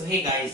सो hey guys,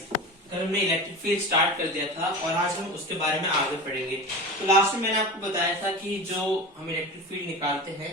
कल हमने electric field start कर दिया था और आज हम उसके बारे में आगे पढ़ेंगे। तो लास्ट में मैंने आपको बताया था कि जो हम इलेक्ट्रिक फील्ड निकालते हैं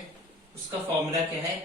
उसका फॉर्मूला क्या है,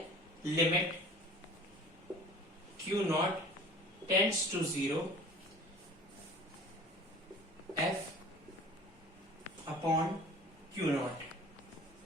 limit Q naught tends to 0 F upon Q naught.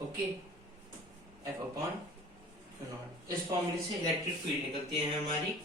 Okay, F upon Q naught. इस फॉर्मूले से इलेक्ट्रिक फील्ड निकलती है हमारी।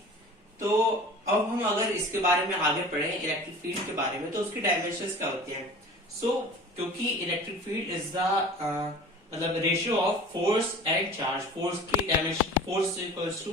तो अब हम अगर इसके बारे में आगे पढ़े इलेक्ट्रिक फील्ड के बारे में, तो उसकी डायमेंशंस क्या होती हैं। क्योंकि इलेक्ट्रिक फील्ड इज द मतलब ratio of force and charge. Force की dimension, force equals to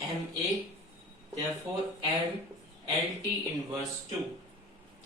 ma, therefore m/L/T inverse 2।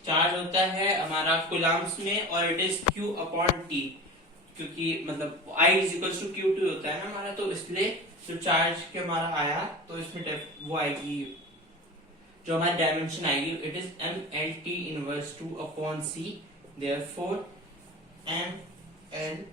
Charge होता है हमारा कूलम्ब्स में और it is Q upon T, क्योंकि मतलब I is equals to Q2 होता है ना हमारा, तो इसलिए जो चार्ज के हमारा आया तो इसमें वो आएगी, जो हमारी डायमेंशन आएगी, it is m/L/T inverse 2 upon C, therefore m/L/T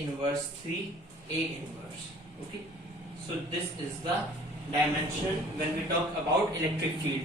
inverse 3 A inverse. Okay, so this is the dimension when we talk about electric field।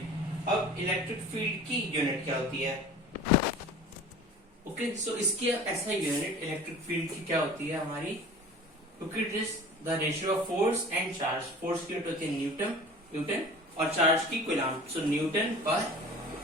अब इलेक्ट्रिक फील्ड की यूनिट क्या होती है। ओके, सो इसकी ऐसा यूनिट इलेक्ट्रिक फील्ड की क्या होती है हमारी, क्योंकि it is the ratio of force and charge. Force की यूनिट होती है न्यूटन और चार्ज की कूलम्ब, सो न्यूटन पर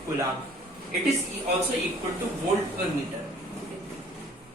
coulomb. It is also equal two volt पर मीटर,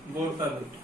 वोल्ट पर मीटर।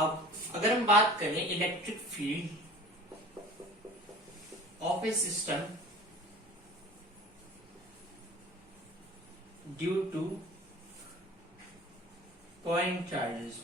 अब अगर हम बात करें electric field of A system due two point charges.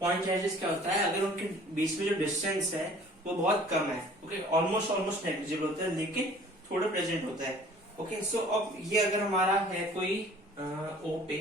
Point charges क्या होता है, अगर उनके बीच में जो डिस्टेंस है वो बहुत कम है, ओके, ऑलमोस्ट नेग्लिजिबल होता है, लेकिन थोड़ा प्रेजेंट होता है। ओके, सो अब ये अगर हमारा है कोई ओ पे,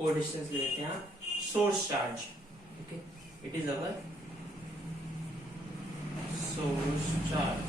ओ डिस्टेंस ले लेते हैं, source charge. Okay, it is our source charge,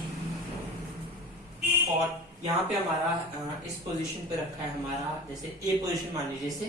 और यहाँ पे हमारा इस पोजीशन पे रखा है हमारा, जैसे ए पोजीशन मान लीजिए, जैसे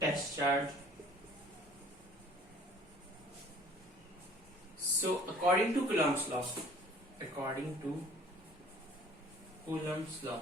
test charge. So according to Coulomb's law,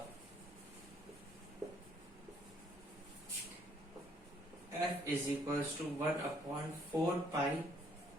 F is equals to 1 upon 4 pi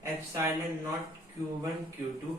epsilon naught Q1 Q2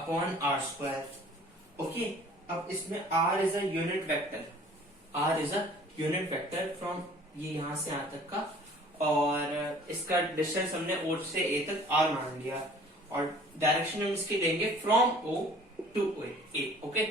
upon R square। Okay, अब इसमें R is a unit vector from ये यहाँ से यहाँ तक का, और इसका डिस्टेंस हमने O से A तक R मान लिया, और डायरेक्शन हम इसकी देंगे from O to A। Okay,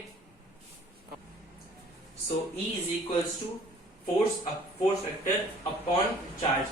so E is equals to force vector upon charge.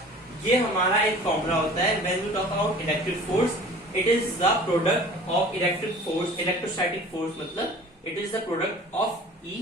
ये हमारा एक फॉर्मूला होता है when we talk about electric force. It is the product of electric force, electrostatic force मतलब it is the product of E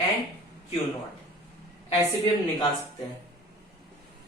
and Q nought. ऐसे भी हम निकाल सकते हैं।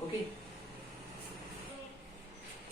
ओके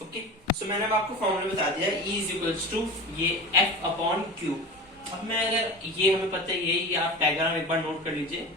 ओके, सो मैंने अब आपको फॉर्मूला बता दिया, E इज इक्वल्स टू ये F अपॉन Q। अब मैं अगर ये हमें पता है, ये आप डायग्राम एक बार नोट कर लीजिए।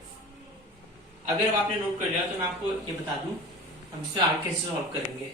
अगर आपने नोट कर लिया तो मैं आपको ये बता दूं हम इसे आगे कैसे सॉल्व करेंगे।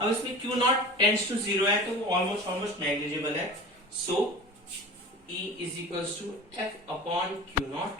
अब इसमें Q नॉट टेंड्स टू 0 है, तो वो ऑलमोस्ट नेग्लिजिबल है। So E is equals to F upon Q naught.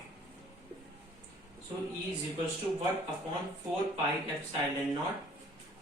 So E is equals to 1 upon 4 pi epsilon naught.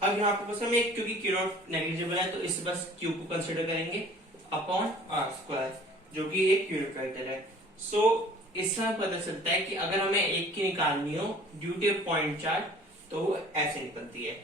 अब यहाँ पे बस हम एक, क्योंकि Q नॉट नेग्लिजिबल है तो इसे बस Q को कंसीडर करेंगे अपॉन R स्क्वायर, जो कि एक यूनिट वेक्टर है। सो इससे हमें पता चलता है कि अगर हमें एक की निकालनी हो ड्यू टू पॉइंट चार्ज तो वो ऐसे निकलती है।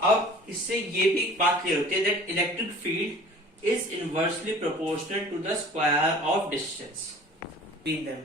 अब इससे ये भी बात क्लियर होती है that electric field is inversely proportional to the square of distance between them.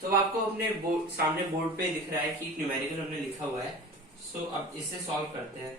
तो आपको अपने सामने बोर्ड पे दिख रहा है कि न्यूमेरिकल हमने लिखा हुआ है। सो अब इसे सॉल्व करते हैं।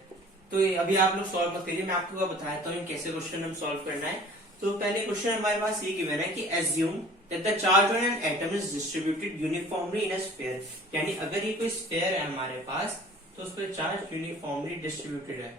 तो अभी आप लोग सॉल्व मत करिए, मैं आपको बताता हूँ कैसे क्वेश्चन हम सॉल्व करना है। तो पहले क्वेश्चन हमारे पास ये गिवन है कि assume that the charge on an atom is distributed uniformly in a sphere. यानी अगर ये कोई स्फीयर है हमारे पास तो उस पर चार्ज यूनिफॉर्मली डिस्ट्रीब्यूटेड है।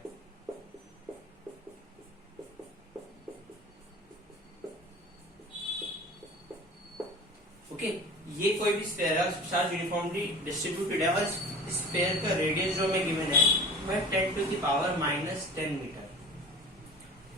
ओके, ये कोई भी स्फीयर है, चार्ज यूनिफॉर्मली डिस्ट्रीब्यूटेड है, और स्फीयर का रेडियस जो हमें गिवन है वह 10 to the power -10 metre.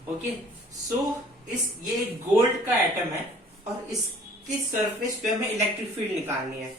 Okay, so ये गोल्ड का एटम है और इसकी सरफेस पे हमें इलेक्ट्रिक फील्ड निकालनी है।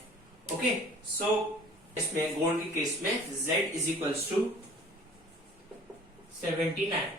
ओके, सो इसमें गोल्ड के केस में Z is equals to 79।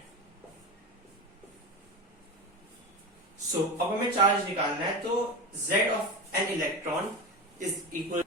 So अब हमें चार्ज निकालना है, तो Z of an electron is equal.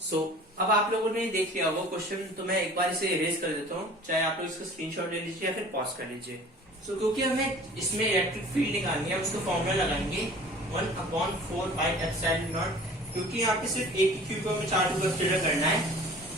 So अब आप लोगों ने देख लिया होगा क्वेश्चन, तो मैं एक बार इसे इरेज कर देता हूँ, चाहे आप लोग इसका स्क्रीनशॉट ले लीजिए या फिर पॉज कर लीजिए। सो क्योंकि हमें इसमें इलेक्ट्रिक फील्ड निकालनी है, उसको फॉर्मूला लगाएंगे 1/4 क्योंकि यहाँ पे सिर्फ एक ही क्यूब को हमें चार्ज को कंसीडर करना है,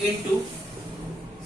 into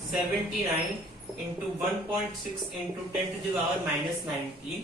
79 into 1.6 into 10⁻⁻19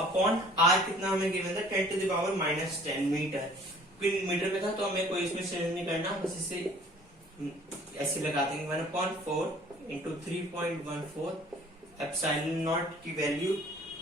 upon r कितना हमें गिवन था 10⁻⁻10 मीटर। मीटर में था तो हमें कोई इसमें चेंज नहीं करना, बस इसे ऐसे लगा देंगे 1/4 इंटू 3.14 एप्सिलॉन नॉट की वैल्यू,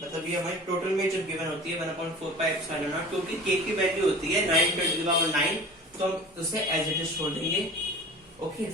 मतलब ये हमारी टोटल में जब गिवन होती है 1/4 पाई एप्सिलॉन नॉट, क्योंकि के की वैल्यू होती है 9 तो हम उसे एज इट इज छोड़ देंगे। Okay,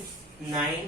9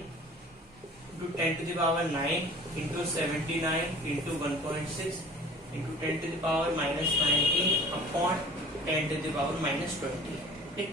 into 10�9 into 79 into 1.6 into 10⁻⁻19 upon 10⁻⁻20। ठीक,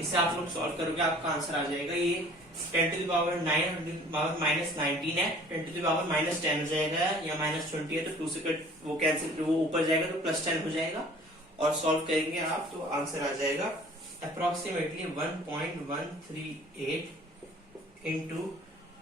इसे आप लोग सॉल्व करोगे, आपका आंसर आ जाएगा ये 10⁻⁻19 है, 10⁻⁻10 हो जाएगा या -20 है तो 2 से कट वो कैंसिल, वो ऊपर जाएगा तो +10 हो जाएगा, और सॉल्व करेंगे आप तो आंसर आ जाएगा अप्रोक्सीमेटली 1.138 इंटू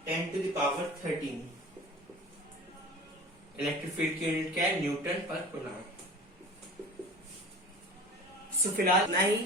10⁻13। इलेक्ट्रिक फील्ड की यूनिट क्या है, न्यूटन पर कूलम। सो फिलहाल इतना ही।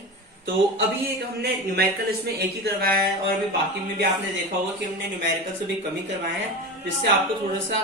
तो अभी एक हमने न्यूमेरिकल इसमें एक ही करवाया है, और अभी बाकी में भी आपने देखा होगा कि हमने न्यूमेरिकल से भी कमी करवाए हैं, जिससे आपको थोड़ा सा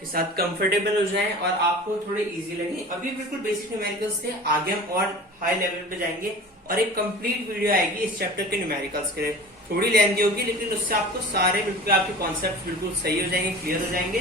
के साथ कंफर्टेबल हो जाए और आपको थोड़े इजी लगे। अभी बिल्कुल बेसिक न्यूमेरिकल्स थे, आगे हम और हाई लेवल पे जाएंगे और एक कंप्लीट वीडियो आएगी इस चैप्टर के न्यूमेरिकल्स के लिए। थोड़ी लेंथी होगी लेकिन उससे आपको सारे बिल्कुल आपके कॉन्सेप्ट बिल्कुल सही हो जाएंगे, क्लियर हो जाएंगे।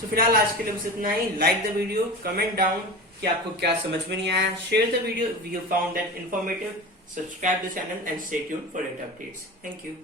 तो फिलहाल आज के लिए बस इतना ही। Like the video, comment down कि आपको क्या समझ में नहीं आया, share the video if you found that informative, subscribe the channel and stay tuned for latest updates. Thank you.